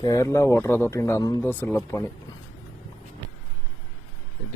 Kerala water അതോറിറ്റിന്റെ അന്തസ്സുള്ള പണി.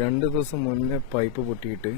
2 ദിവസം മുന്നേ പൈപ്പ് പൊട്ടിയിട്ട്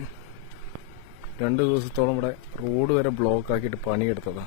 2 ദിവസത്തോളം ഇവിടെ റോഡ് വരെ ബ്ലോക്ക് ആക്കിയിട്ട് പണിയെടുത്തതാ.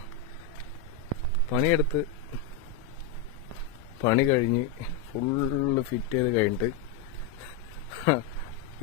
പണി കഴിഞ്ഞ് ഫുള്ള് ഫിറ്റ് ചെയ്ത് കഴിഞ്ഞിട്ട്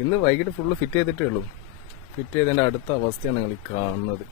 ഇന്ന് വൈകിട്ട് ഫുള്ള് ഫിറ്റ് ചെയ്തിട്ടേ ഉള്ളൂ. ഫിറ്റ് ചെയ്തതിന്റെ അടുത്ത അവസ്ഥയാണ് നിങ്ങൾ ഈ കാണുന്നത്.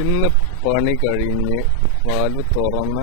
ഇന്ന് പണി കഴിഞ്ഞ് വാൽവ് തുറന്ന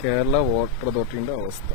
കേരള വാട്ടർ അതോറിറ്റിന്റെ അവസ്ഥ.